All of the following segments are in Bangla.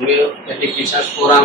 হোমিওপ্যাথিক রিসার্চ ফোরাম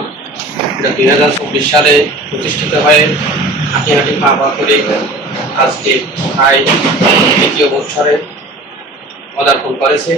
এটা 2024 সালে প্রতিষ্ঠিত হয়ে হাঁটি পা পা করে আজকে প্রায় দ্বিতীয় বছরে পদার্পণ করেছে।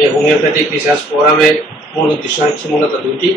এই হোমিওপ্যাথিক রিসার্চ ফোরামের মূল উদ্দেশ্য হচ্ছে মূলত দুটি।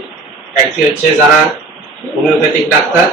একটি হচ্ছে যারা হোমিওপ্যাথিক ডাক্তার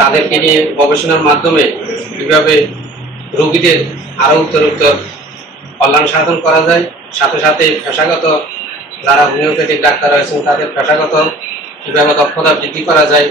তাদেরকে নিয়ে গবেষণার মাধ্যমে কীভাবে রোগীদের আরও উত্তরোত্তর কল্যাণ সাধন করা যায়, সাথে সাথে পেশাগত যারা হোমিওপ্যাথিক ডাক্তার রয়েছেন তাদের পেশাগত কীভাবে দক্ষতা বৃদ্ধি করা যায়,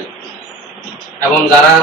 এবং যারা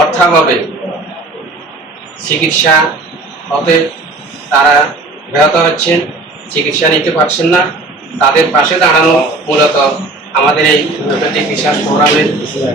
অর্থাভাবে চিকিৎসা হতে তারা ব্যাহত হচ্ছেন, চিকিৎসা নিতে পারছেন না, তাদের পাশে দাঁড়ানো মূলত আমাদের এই হোমিওপ্যাথিক রিসার্চ ফোরামের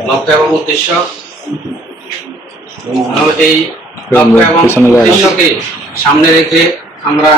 লক্ষ্য এবং উদ্দেশ্য। এই লক্ষ্য এবং উদ্দেশ্যকে সামনে রেখে আমরা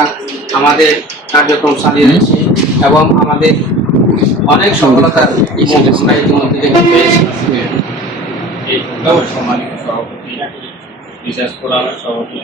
আমাদের কার্যক্রম চালিয়ে যাচ্ছি এবং আমাদের অনেক সফলতার ইতিমধ্যে দেখতে পেয়েছি। সম্মানিত সভাপতি রিসার্চ ফোরামের সভাপতি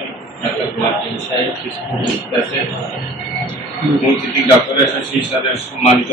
মৈত্রী ডক্টর অ্যাসোসিয়েশনের সম্মানিত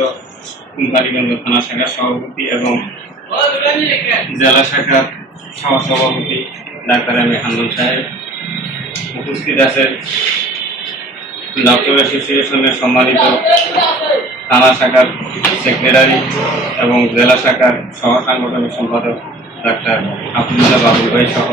কোম্পানিগঞ্জ থানা শাখার সভাপতি এবং জেলা শাখার সহসভাপতি ডাক্তার এম এ হান্নান সাহেব, উপস্থিত আছেন ডক্টর অ্যাসোসিয়েশনের সম্মানিত থানা শাখার সেক্রেটারি এবং জেলা শাখার সহ সাংগঠনিক সম্পাদক ডাক্তার আব্দুল্লাহ বাবুল ভাই সহ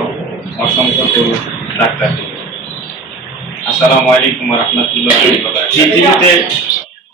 অসংখ্য তরুণ ডাক্তার। আসসালামু আলাইকুম রহমতুল্লাহ। পৃথিবীতে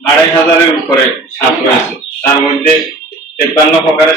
2500-এর উপরে সাপ রয়েছে, তার মধ্যে 53 প্রকারের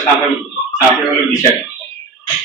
সাপে হলো বিষাক্ত।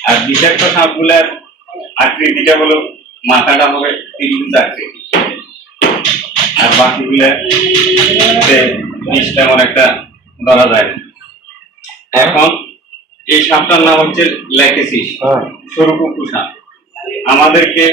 আর বিষাক্ত সাপগুলার আকৃতিটা হলো মাথাটা হবে ত্রিভুজ আকৃতি, আর বাকিগুলা বিষ তেমন একটা ধরা যায় না। এখন এই সাপটার নাম হচ্ছে ল্যাকেসিস, সরুকুকু সাপ। আমাদেরকে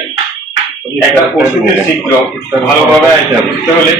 একটা পশুদের চিত্র ভালোভাবে বুঝতে হলে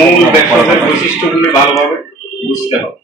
মূল ব্যক্তিগত বৈশিষ্ট্যগুলি ভালোভাবে বুঝতে হবে।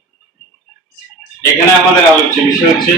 এখানে আমাদের আলোচ্য বিষয় হচ্ছে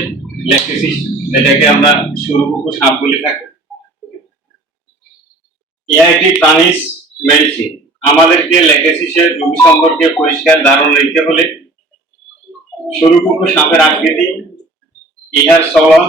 ল্যাকেসিস, যেটাকে আমরা সরুকুকু সাপ বলে থাকি। একটি প্রাণীজ মেডিসিন। আমাদেরকে ল্যাকেসিসের রোগী সম্পর্কে পরিষ্কার ধারণা নিতে হলে সরুকুকু সাপের আকৃতি, ইহার চলন,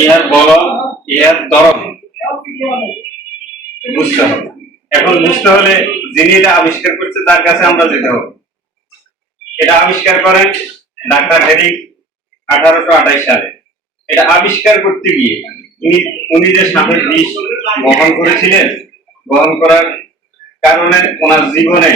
ইহার বলন, ইহার ধরন বুঝতে হবে। এখন বুঝতে হলে যিনি এটা আবিষ্কার করছে তার কাছে আমরা যেতে হবে। এটা আবিষ্কার করেন ডাক্তার হেরিক 1828 সালে। এটা আবিষ্কার করতে গিয়ে উনি যে সাপের বিষ বহন করেছিলেন, বহন করার কারণে ওনার জীবনে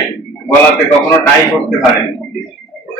গলাতে কখনো টাই করতে পারেন।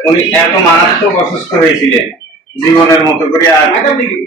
উনি এত মারাত্মক অসুস্থ হয়েছিলেন, জীবনের মতো করে আর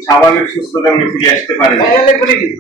স্বাভাবিক সুস্থতা উনি ফিরে আসতে পারেন।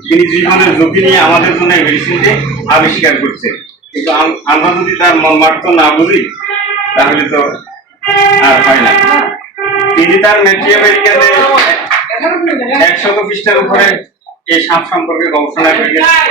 তিনি জীবনের ঝুঁকি নিয়ে আমাদের জন্য এই মেডিসিনটি আবিষ্কার করছেন, কিন্তু আমরা যদি তার মর্মার্থ না বুঝি তাহলে তো আর হয় না। তিনি তার মেট্রিয়ামেরিকাতে 100 পৃষ্ঠার উপরে এই সাপ সম্পর্কে গবেষণা করে গেছেন।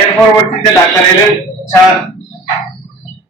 এর পরবর্তীতে ডাক্তার এলেন স্যার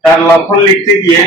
তার লক্ষণ লিখতে গিয়ে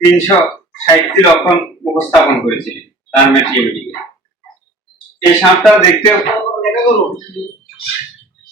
360টি লক্ষণ উপস্থাপন করেছিলেন তার মেট্রিয়ামেরিকা। এই সাপটা দেখতে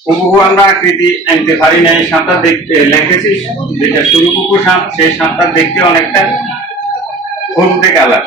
হুবহু আমরা আকৃতি আনতে পারি না। এই সাপটা দেখতে ল্যাকেসিস যেটা সরুকুকু সাপ, সেই সাপটা দেখতে অনেকটা হলুদে কালার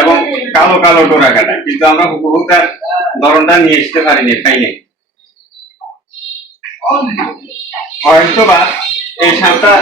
এবং কালো কালো ডোরা কাটা, কিন্তু আমরা হুবহু তার ধরনটা নিয়ে আসতে পারি না, পাই নাই। হয়তোবা এই সাপটা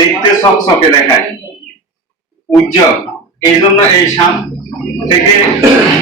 দেখতে চকচকে দেখায়, উজ্জ্বল, এই জন্য এই সাপ থেকে,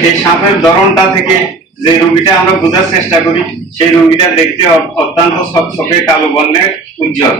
এই সাপের ধরনটা থেকে যে রোগীটা আমরা বোঝার চেষ্টা করি, সেই রোগীটা দেখতে অত্যন্ত চকচকে কালো বর্ণের, উজ্জ্বল।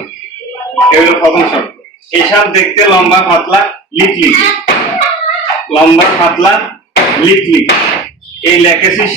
এগুলো প্রথম শর্ত। এই সাপ দেখতে লম্বা পাতলা লিকলিক, লম্বা পাতলা লিকলিক। এই ল্যাকেসিস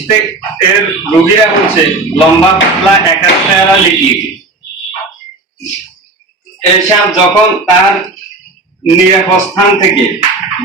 এর রোগীরা হচ্ছে লম্বা পাতলা একাত্তরা লিকলিক। এই সাপ যখন তার নিরাপদ স্থান থেকে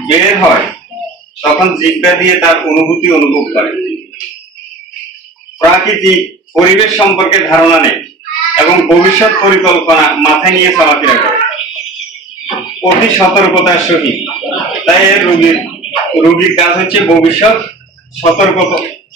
বের হয় তখন জিহ্বা দিয়ে তার অনুভূতি অনুভব করে, প্রাকৃতিক পরিবেশ সম্পর্কে ধারণা নেয় এবং ভবিষ্যৎ পরিকল্পনা মাথায় নিয়ে চলাফেরা করে অতি সতর্কতার সহিত। তাই এর রোগীর কাজ হচ্ছে ভবিষ্যৎ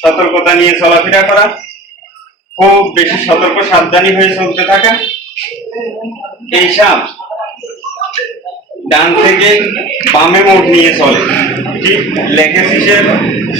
সতর্কতা নিয়ে চলাফেরা করা, খুব বেশি সতর্ক সাবধানী হয়ে চলতে থাকা। এই সাপ ডান থেকে বামে মোড় নিয়ে চলে। ঠিক লেকেসিসের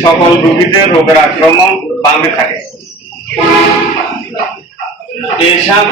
সকল রোগীদের রোগের আক্রমণ বামে থাকে। এই সাপ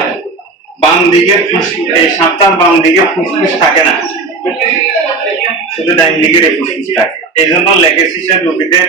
বাম দিকের এই সাপটার বাম দিকের ফুসফুস থাকে না, শুধু ডান দিকের ফুসফুস থাকে। এই জন্য লেকেসিসের রোগীদের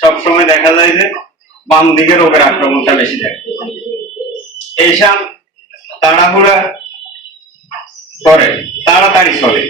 সবসময় দেখা যায় যে বাম দিকে রোগের আক্রমণটা বেশি থাকে। এই সাপ তাড়াহুড়া করে, তাড়াতাড়ি চলে।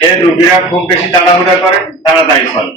এর রোগীরা খুব বেশি তাড়াহুড়া করে, তাড়াতাড়ি চলে।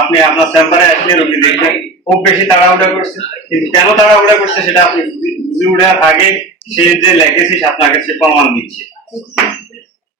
আপনি আপনার চেম্বারে আসলে রোগী দেখবেন খুব বেশি তাড়াহুড়া করছে, কিন্তু কেন তাড়াহুড়া করছে সেটা আপনি বুঝে ওঠার আগে সে যে লেগেছিস আপনাকে সে প্রমাণ দিচ্ছে।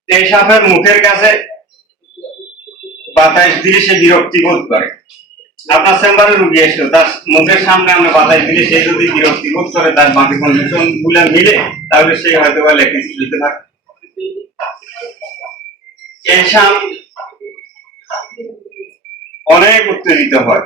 এই সাপের মুখের কাছে বাতাস দিলে সে বিরক্তি বোধ করে। আপনার চেম্বারে রুগী এসে তার মুখের সামনে আমরা বাতাস দিলে সে যদি বিরক্তি বোধ করে, তার বাকি কন্ডিশন গুলা মিলে, তাহলে সে হয়তো বা লেগেছিস হইতে পারে। এই সাপ অনেক উত্তেজিত হয়,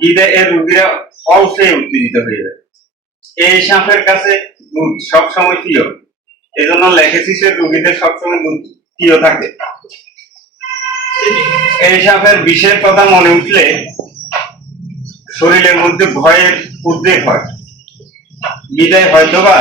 বিদায় এর রোগীরা অবশ্যই উত্তেজিত হয়ে যায়। এই সাপের কাছে দুধ সবসময় প্রিয়, এই জন্য লেকেসিসের রোগীদের সবসময় দুধ প্রিয় থাকে। এই সাপের বিষের কথা মনে উঠলে শরীরের মধ্যে ভয়ের উদ্বেগ হয়, বিদায় হয়তোবা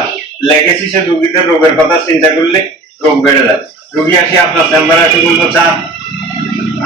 লেকেসিসের রোগীদের রোগের কথা চিন্তা করলে রোগ বেড়ে যায়। রোগী আসি আপনার চেম্বারে আসে বলবো, চা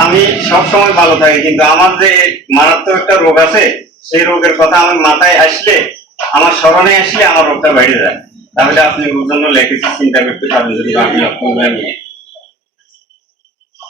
আমি সবসময় ভালো থাকি, কিন্তু আমার যে মারাত্মক একটা রোগ আছে, সেই রোগের কথা আমার মাথায় আসলে, আমার স্মরণে আসলে আমার রোগটা বেড়ে যায়। তাহলে আপনি ওর জন্য লেকেসিস চিন্তা করতে পারেন যদি বাকি লক্ষণগুলো নিয়ে।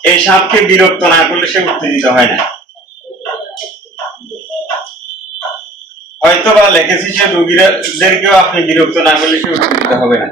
এই সাপকে বিরক্ত না করলে সে উত্তেজিত হয় না। হয়তো বা লেকেসিসের রোগীদেরকেও আপনি বিরক্ত না করলে সে উত্তেজিত হবে না।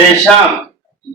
এই সাপ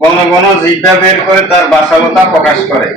ঘন ঘন জিহ্বা বের করে তার বাসালতা প্রকাশ করে।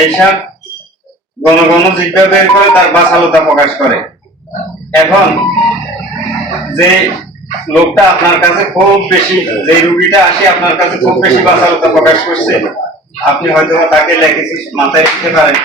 এই সাপ ঘন ঘন জিহ্বা বের করে তার বাসালতা প্রকাশ করে। এখন যে লোকটা আপনার কাছে খুব বেশি, যে রুগীটা আসে আপনার কাছে খুব বেশি বাসালতা প্রকাশ করছে, আপনি হয়তো তাকে লেকেসিস মাথায় দিতে পারেন।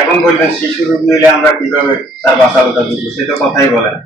এখন বলবেন শিশু রোগী হলে আমরা কিভাবে তার বাসালতা দিব, সে তো কথাই বলে না।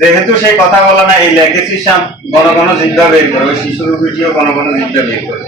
যেহেতু সেই কথা বলে না, এই লেকেসিস সাপ ঘন ঘন জিহ্বা বের করে, ওই শিশু রোগীটিও ঘন ঘন জিহ্বা বের করে।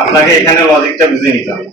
আপনাকে এখানে লজিকটা বুঝে নিতে হবে।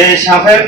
এই সাপের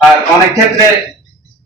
আর অনেক ক্ষেত্রে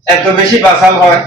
এত বেশি বাসাল হয়,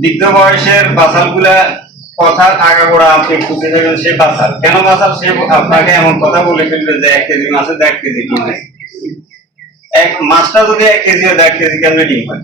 বৃদ্ধ বয়সের বাসাল গুলা কথার আগাগোড়া আপনি খুঁজে নেবেন সে বাসাল কেন বাসাল, সে আপনাকে এমন কথা বলে ফেলবে যে 1 কেজি মাছে 1.5 কেজি ডিম হয়। এক মাছটা যদি 1 কেজি ও 1.5 কেজি কেমনে ডিম হয়?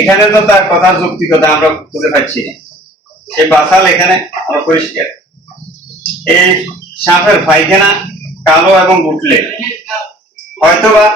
এখানে তো তার কথার যৌক্তিকতা আমরা খুঁজে পাচ্ছি না। সে বাসাল এখানে আমরা পরিষ্কার। এই সাপের পায়খানা কালো এবং উঠলে, হয়তোবা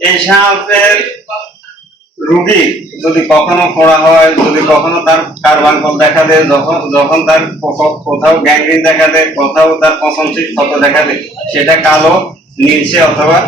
এই সাপের রোগী যদি কখনো ফোড়া হয়, যদি কখনো তার কার্বন দেখা দেয়, যখন তার কোথাও গ্যাংগ্রিন দেখা দেয়, কোথাও তার পচনশীল ক্ষত দেখা দেয়, সেটা কালো, নীলচে অথবা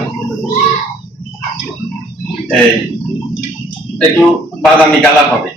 এই একটু বাদামি কালার হবে।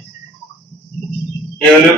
এই হলো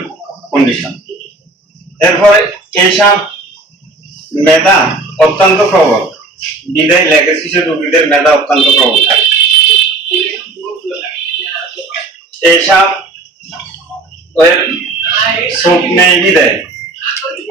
কন্ডিশন। এরপরে এই সাপ মেধা অত্যন্ত প্রবল, বিদায় লেকেসিসের রোগীদের মেধা অত্যন্ত প্রবল থাকে। এই সাপ ওর চোখ নেই বিদায়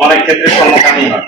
অনেক ক্ষেত্রে সমকামী হয়।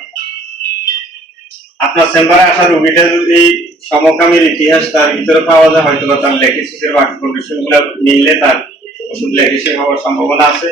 আপনার চেম্বারে আসা রোগীটা যদি সমকামীর ইতিহাস তার ভিতরে পাওয়া যায়, হয়তো বা তার লেকেসিসের বাকি কন্ডিশন গুলো মিললে তার ওষুধ লেকেসিস হওয়ার সম্ভাবনা আছে।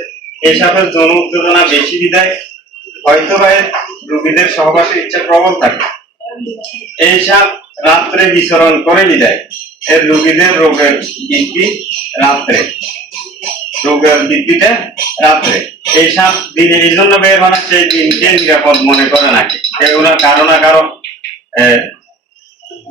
এই সাপের যৌন উত্তেজনা বেশি বিদায় হয়তো বা রোগীদের সহবাসের ইচ্ছা প্রবল থাকে। এই সাপ রাত্রে বিচরণ করে বিদায় এর রোগীদের রোগের বৃদ্ধি রাত্রে, রোগের বৃদ্ধিটা রাত্রে। এই সাপ দিনে এই জন্য বের হয় না, সেই দিনকে নিরাপদ মনে করে নাকি এগুলোর কারো না কারো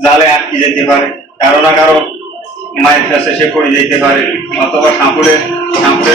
জালে আটকে যেতে পারে, কারো না কারো মায়ের কাছে সে পড়ে যেতে পারে, অথবা সাঁপুরের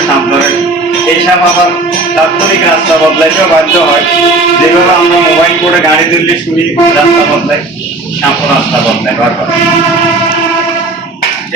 সাপ ধরে। এই সাপ আবার তাৎক্ষণিক রাস্তা বদলাইতেও বাধ্য হয়। যেভাবে আমরা মোবাইল করে গাড়ি দিল্লি শুনি রাস্তা বদলাই, সাপও রাস্তা বদলায় বারবার।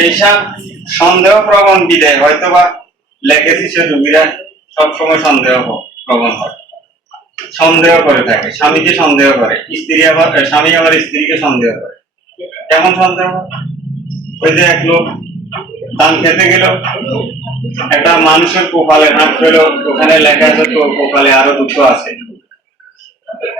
এই সাপ সন্দেহ প্রবণ বিদায় হয়তোবা লেকেসিসের রোগীরা সবসময় সন্দেহ প্রবণ হয়, সন্দেহ করে থাকে, স্বামীকে সন্দেহ করে, স্বামী আবার স্ত্রীকে সন্দেহ করে। কেমন সন্দেহ? ওই যে এক লোক ধান খেতে গেল, একটা মানুষের কপালে হাত পেল, ওখানে লেখা আছে তো কপালে আরো দুঃখ আছে।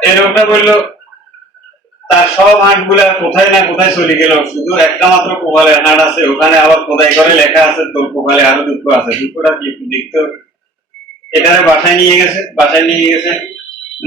এই লোকটা বললো তার সব হাট গুলা কোথায় না কোথায় চলে গেল, শুধু একটা মাত্র কপালে হাট আছে, ওখানে আবার কোথায় করে লেখা আছে তোর কপালে আরো দুঃখ আছে। দুঃখটা কি একটু দেখতে হবে। এখানে বাসায় নিয়ে গেছে,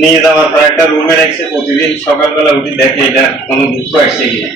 নিয়ে যাওয়ার পর একটা রুমে রাখছে, প্রতিদিন সকালবেলা উঠে দেখে এটা কোনো দুঃখ আসছে কিনা।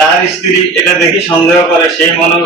তার স্ত্রী এটা দেখে সন্দেহ করে, সেই মনে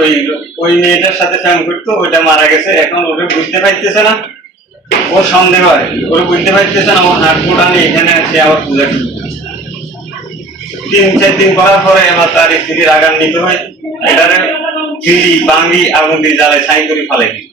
ওই মেয়েটার সাথে প্রেম করতো, ওইটা মারা গেছে, এখন ওকে বুঝতে পারতেছে না, ও সন্দেহ হয়, ওরা বুঝতে পারতেছে না, ও হাট মোটা নিয়ে এখানে আসে আবার পূজা শুরু করে। 3-4 দিন করার পরে এবার তার স্ত্রীর রাগান্বিত হয়, এটারে ফিরি বাঙ্গি আগুন দিয়ে জ্বালে ছাই করে ফেলে দিল।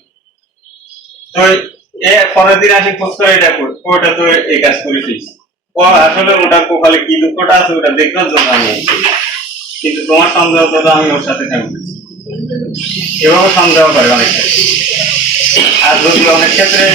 তো এ পরের দিন আসে খোঁজ করে, এটা ওটা তো এই কাজ করে ফেলছে। ও আসলে ওটার কপালে কি দুঃখটা আছে ওটা দেখবার জন্য আমি এসেছি। কিন্তু তোমার সন্দেহ তো আমি ওর সাথে কেমন এভাবে সন্দেহ করে অনেক ক্ষেত্রে। আর যদি অনেক ক্ষেত্রে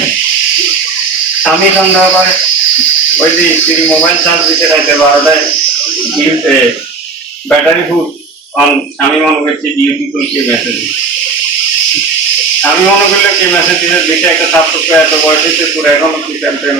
স্বামী সন্দেহ করে, ওই যে স্ত্রী মোবাইল চার্জ দিতে রাখতে 12টায় ব্যাটারি ফুল অন, আমি মনে করছি বিউটিফুল কে মেসেজ দিচ্ছে। আমি মনে করলে কে মেসেজ দিতে দেখে একটা ছাত্র এত বয়স হয়েছে তোর এখনো কি প্রেম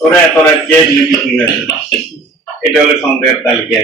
তোরা এত রাত কে বিউটিফুল মেসেজ, এটা হলো সন্দেহের তালিকা।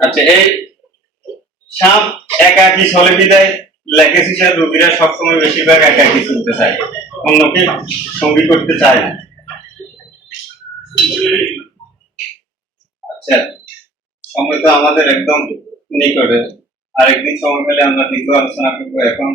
আচ্ছা, এই সাপ একাকি চলে বিদায় লেখেছি, সে রোগীরা সবসময় বেশিরভাগ একাকি চলতে চায়, অন্যকে সঙ্গী করতে চায় না। আচ্ছা, সময় তো আমাদের একদম নিকটে, আরেকদিন সময় পেলে আমরা দীর্ঘ আলোচনা করবো। এখন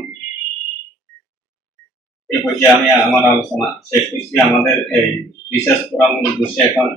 এই পর্যায়ে আমি আমার আলোচনা শেষ করছি। আমাদের এই রিসার্চ ফোরামের উদ্দেশ্যে এখন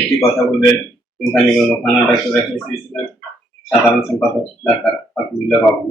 একটি কথা বলবেন কোম্পানিগঞ্জ থানা ডাক্তার অ্যাসোসিয়েশনের সাধারণ সম্পাদক ডাক্তার আব্দুল্লাহ বাবু।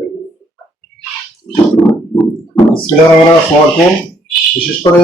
বিশেষ করে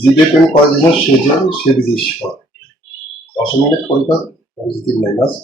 জিবিএম করার সে বিদেশ 10 মিনিট পরীক্ষা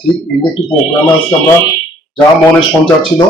ঠিক এই একটি প্রোগ্রামে আজকে আমরা যা মনে সঞ্চার ছিল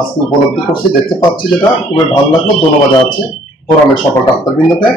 আজকে উপলব্ধি করছি, দেখতে পাচ্ছি, যেটা খুবই ভালো লাগলো। ধন্যবাদ জানাচ্ছি ফোরামের সকল ডাক্তারবৃন্দকে।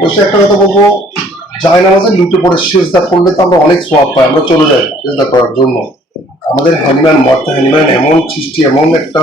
অবশ্যই একটা কথা বলবো, যায় নামাজে লুটে পড়ে সেজদা করলে তো আমরা অনেক সোয়াব পাই, আমরা চলে যাই সেজদা করার জন্য। আমাদের হ্যানিম্যান মার্থা হ্যানিম্যান এমন সৃষ্টি, এমন একটা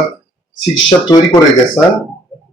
চিকিৎসা তৈরি করে গেছেন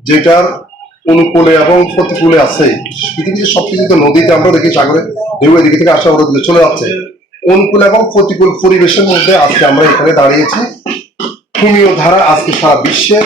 যেটার অনুকূলে এবং প্রতিকূলে আছে। পৃথিবীতে সবকিছু তো নদীতে আমরা দেখি, সাগরে ঢেউ এদিকে থেকে আসা ওরা দিকে চলে যাচ্ছে। অনুকূল এবং প্রতিকূল পরিবেশের মধ্যে আজকে আমরা এখানে দাঁড়িয়েছি। হোমিও ধারা আজকে সারা বিশ্বে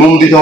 নিন্দিত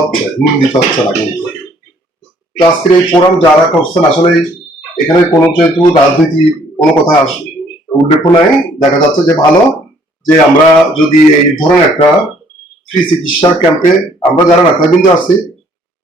হচ্ছে না। কিন্তু আজকের এই ফোরাম যারা করছেন, আসলে এখানে কোনো যেহেতু রাজনীতি কোনো কথা উল্লেখ নাই, দেখা যাচ্ছে যে ভালো যে আমরা যদি এই ধরনের একটা ফ্রি চিকিৎসা ক্যাম্পে আমরা যারা ডাক্তারবৃন্দ আছি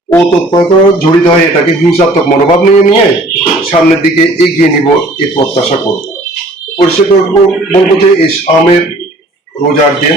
ও তৎপরত জড়িত হয়, এটাকে হিংসাত্মক মনোভাব নিয়ে সামনের দিকে এগিয়ে নিব এই প্রত্যাশা করব। পরিষ্কার বলবো যে এই শামের রোজার দিন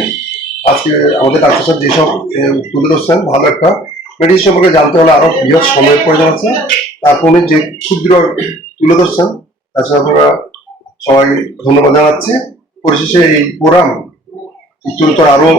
আজকে আমাদের ডাক্তার সাহেব যেসব তুলে ধরছেন, ভালো একটা মেডিসিন সম্পর্কে জানতে হলে আরো বৃহৎ সময়ের প্রয়োজন আছে। তারপর উনি যে ক্ষুদ্র তুলে ধরছেন তার সাথে আপনারা সবাই ধন্যবাদ জানাচ্ছি। পরিশেষে এই ফোরাম উত্তরোত্তর আরো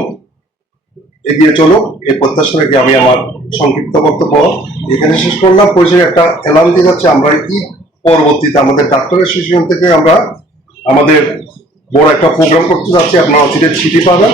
এগিয়ে চলুক এই প্রত্যাশা রেখে আমি আমার সংক্ষিপ্ত বক্তব্য এখানে শেষ করলাম। পরিশেষে একটা এলান দিয়ে যাচ্ছে, আমরা ঈদ পরবর্তীতে আমাদের ডাক্তার অ্যাসোসিয়েশন থেকে আমরা আমাদের বড় একটা প্রোগ্রাম করতে যাচ্ছি। আপনারা অচিরের চিঠি পাবেন,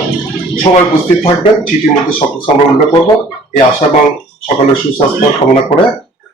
সবাই উপস্থিত থাকবেন। চিঠির মধ্যে সব কিছু আমরা উল্লেখ করবো। এই আশা এবং সকলের সুস্বাস্থ্য কামনা করে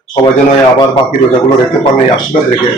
সবাই যেন আবার বাকি রোজাগুলো রেখে পারেন, এই আশীর্বাদ রেখে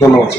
ধন্যবাদ।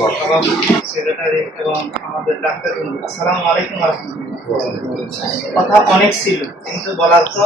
কথা অনেক ছিল কিন্তু বলার তো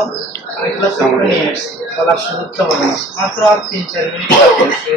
অনেকগুলো চক্র নিয়ে এসেছি, বলার সুযোগ তো বলে মাত্র আর 3-4 মিনিট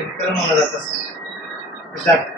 ভিতরে মনে রাখতেছি।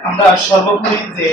আমরা সর্বোপরি যে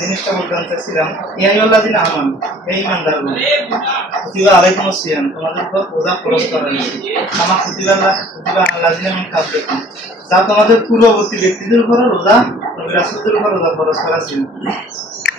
জিনিসটা বলতে চাচ্ছিলাম, ইয়াইউল্লাযিনা আমানু, এই ইমানদারগণ, কুতিবা আলাইকুমুস সিয়াম, তোমাদের উপর রোজা ফরজ করা হয়েছে। কামা কুতিবা আলাল্লাযিনা মিন ক্বাবলিকুম, যা তোমাদের পূর্ববর্তী ব্যক্তিদের উপর রোজা, নবী রাসূলদের উপর রোজা ফরজ করা ছিল।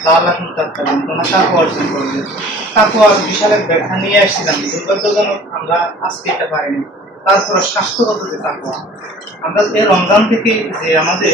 লাআল্লাকুম তাত্তাকুন, তোমরা তাকওয়া অর্জন করবে। তাকওয়ার বিশাল এক ব্যাখ্যা নিয়ে আসছিলাম, দুর্ভাগ্যজনক আমরা আজকে এটা পাইনি। তারপরে স্বাস্থ্যগত যে তাকওয়া, আমরা এই রমজান থেকে যে আমাদের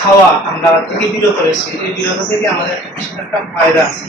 খাওয়া আমরা থেকে বিরত রয়েছি, এই বিরত থেকে আমাদের একটা ফায়দা আছে।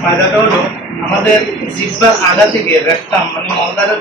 ফায়দাটা হলো আমাদের জিহ্বার আগা থেকে রেকটাম মানে মলদ্বারের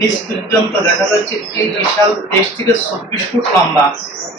নিচ পর্যন্ত দেখা যাচ্ছে এই বিশাল দেশ থেকে 24 ফুট লম্বা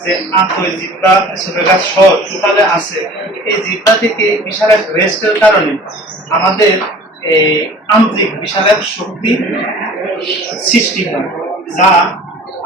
যে জিহ্বা এসোফেগাস সহ টোটালে আছে, এই জিহ্বা থেকে বিশাল এক রেস্টের কারণে আমাদের এই আন্তরিক বিশাল এক শক্তি সৃষ্টি হয়, যা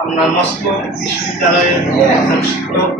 আপনার মস্কো বিশ্ববিদ্যালয়ের একজন শিক্ষক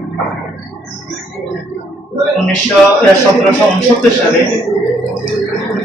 1769 সালে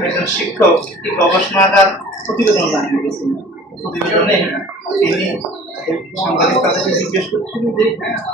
একজন শিক্ষক এই গবেষণাগার প্রতিবেদন দাখিল করেছিলেন। প্রতিবেদনে তিনি সাংবাদিক তাদেরকে জিজ্ঞেস করছিলেন যে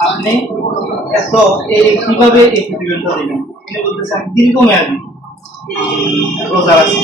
আপনি এত কিভাবে এই প্রতিবেদনটা দিলেন। তিনি বলতেছেন দীর্ঘমেয়াদী রোজা আছে,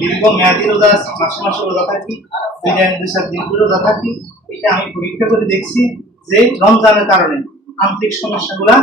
দীর্ঘমেয়াদী রোজা আছে, মাসে মাসে রোজা থাকি, 2-4 দিন করে রোজা থাকি। এটা আমি পরীক্ষা করে দেখছি যে রমজানের কারণে আন্তরিক সমস্যাগুলা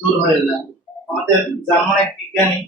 দূর হয়ে যায়। আমাদের জার্মান এক বিজ্ঞানী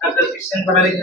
ডাক্তার ক্রিশ্চিয়ান ফেডারিক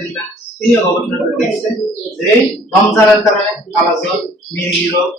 তিনিও গবেষণা করে দেখছেন যে রমজানের কারণে কালাজ্বর, মির্গি রোগ,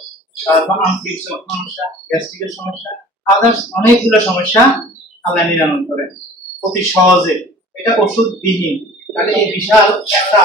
তারপর আন্তরিক সমস্যা, গ্যাস্ট্রিকের সমস্যা, আদার্স অনেকগুলো সমস্যা আল্লাহ নিরাময় করে অতি সহজে, এটা ওষুধবিহীন। তাহলে এই বিশাল একটা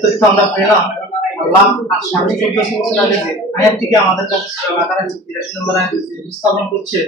তথ্য আমরা পেলাম। আল্লাহ 23 বছর আগে যে আয়াতটিকে আমাদের কাছে সূরা বাকারার 83 নম্বর আয়াতে উপস্থাপন করছে,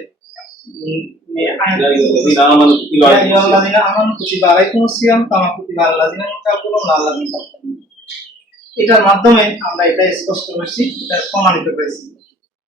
এটার মাধ্যমে আমরা এটা স্পষ্ট করেছি, এটা প্রমাণিত করেছি।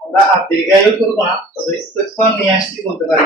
আমরা আর দীর্ঘায়ু করবো না, তবে তথ্য নিয়ে আসছি বলতে পারি।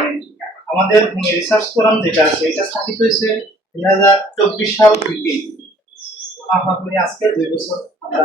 আমাদের রিসার্চ ফোরাম যেটা আছে এটা স্থাপিত হয়েছে 2024 সাল থেকে। আজকে 2 বছর আমরা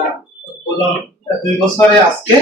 2 বছরে আজকে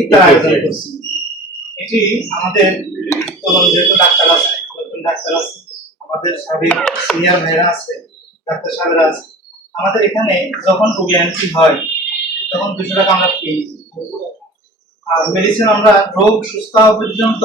ইফতার আয়োজন করছি। এটি আমাদের যেহেতু ডাক্তার আছে, নতুন ডাক্তার আছে, আমাদের সাবেক সিনিয়র ভাইরা আছে, ডাক্তার সাহেবরা আছে। আমাদের এখানে যখন রোগী এন্ট্রি হয় তখন 200 টাকা আমরা ফি, আর মেডিসিন আমরা রোগ সুস্থ হওয়া পর্যন্ত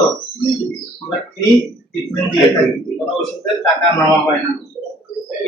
আমরা ফ্রি ট্রিটমেন্ট দিয়ে থাকি, কোনো ওষুধের টাকা নেওয়া হয় না।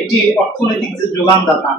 এটি অর্থনৈতিক যে যোগানদাতা,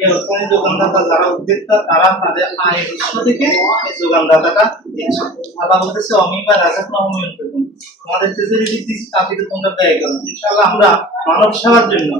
এই অর্থনৈতিক যোগানদাতা যারা উদ্যোক্তা তারা তাদের আয়ের উৎস থেকে এই যোগানদাতাটা দিচ্ছে। আল্লাহ বলতেছে অমিমা রাজাক নহমিন করুন, আমাদের যে দিচ্ছি তাতে তোমরা ব্যয় করো। ইনশাআল্লাহ আমরা মানব সেবার জন্য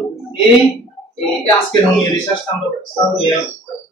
এই আজকের হোমিও রিসার্চ আমরা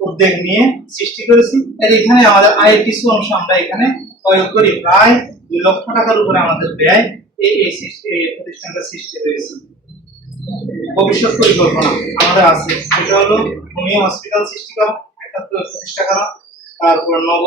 উদ্যোগ নিয়ে সৃষ্টি করেছি। আর এখানে আমাদের আয়ের কিছু অংশ আমরা এখানে প্রয়োগ করি, প্রায় 2 লক্ষ টাকার উপরে আমাদের ব্যয় এই প্রতিষ্ঠানটা সৃষ্টি হয়েছে। ভবিষ্যৎ পরিকল্পনা আমাদের আছে, সেটা হলো হোমিও হসপিটাল সৃষ্টি করা, একটা প্রতিষ্ঠা করা, তারপর নব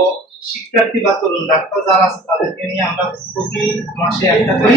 শিক্ষার্থী বা তরুণ ডাক্তার যারা আছে তাদেরকে নিয়ে আমরা প্রতি মাসে একটা করে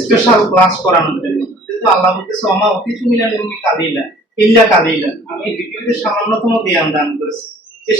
স্পেশাল ক্লাস করানোর জন্য। কিন্তু আল্লাহ বলতেছে আমা অতিথু মিলান তুমি কাদিলা ইল্লা কাদিলা, আমি পৃথিবীতে সামান্যতম জ্ঞান দান করেছি। এই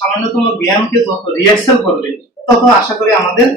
সামান্যতম জ্ঞানকে যত রিহার্সাল করবে তত আশা করি আমাদের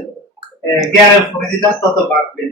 জ্ঞানের পরিধিটা তত বাড়বে।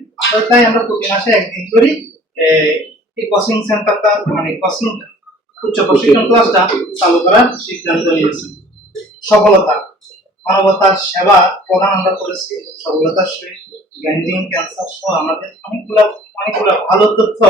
তাই আমরা প্রতি মাসে একদিন করি এই কোচিং সেন্টারটা, মানে কোচিং উচ্চ প্রশিক্ষণ ক্লাসটা চালু করার সিদ্ধান্ত নিয়েছি। সফলতা মানবতার সেবা প্রদান আমরা করেছি সফলতার সহিত। গ্যাংগ্রিন ক্যান্সার সহ আমাদের অনেকগুলো ভালো তথ্য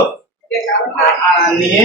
নিয়ে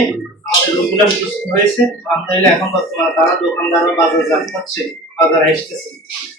আমাদের রোগীরা সুস্থ হয়েছে। আলহামদুলিল্লাহ এখন বর্তমানে তারা দোকানদার বাজার হচ্ছে, বাজারে আসতেছে।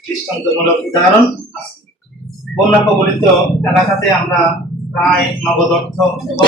দৃষ্টান্তমূলক উদাহরণ আছে। বন্যা কবলিত এলাকাতে আমরা প্রায় নগদ অর্থ এবং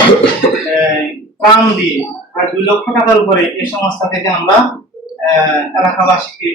ত্রাণ দিয়ে প্রায় 2 লক্ষ টাকার উপরে এই সংস্থা থেকে আমরা এলাকাবাসীকে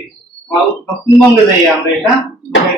দক্ষিণবঙ্গে যাই আমরা এটা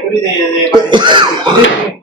করি যে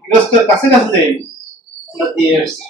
গৃহস্থের কাছে কাছে আমরা দিয়ে এসেছি।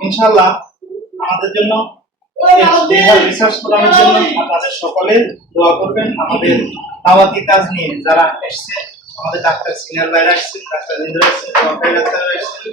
ইনশাআল্লাহ আমাদের জন্য রিসার্চ প্রোগ্রামের জন্য আপনাদের সকলে দোয়া করবেন। আমাদের দাওয়াতি কাজ নিয়ে যারা এসছে, আমাদের ডাক্তার সিনিয়র ভাইরা আসছেন, ডাক্তার ইন্দ্র আসছেন, সরকারি ডাক্তার আসছেন,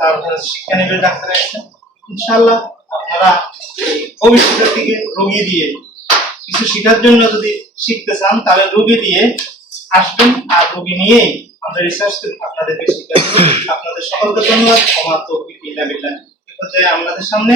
তারপরে শিক্ষানবিশ ডাক্তার আসছেন। ইনশাআল্লাহ আপনারা ভবিষ্যতের দিকে রোগী দিয়ে কিছু শেখার জন্য যদি শিখতে চান তাহলে রোগী দিয়ে আসবেন, আর রোগী নিয়েই আমরা রিসার্চ করে আপনাদেরকে শিখাবো। আপনাদের সকলকে ধন্যবাদ। আমার তৌফিক ইল্লা বিল্লাহ। পর্যায়ে আমাদের সামনে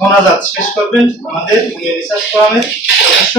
মোনাজাত শেষ করবেন আমাদের রিসার্চ ফোরামের সদস্য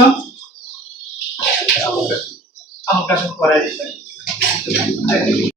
আমুল কাশেম করাই দিবেন।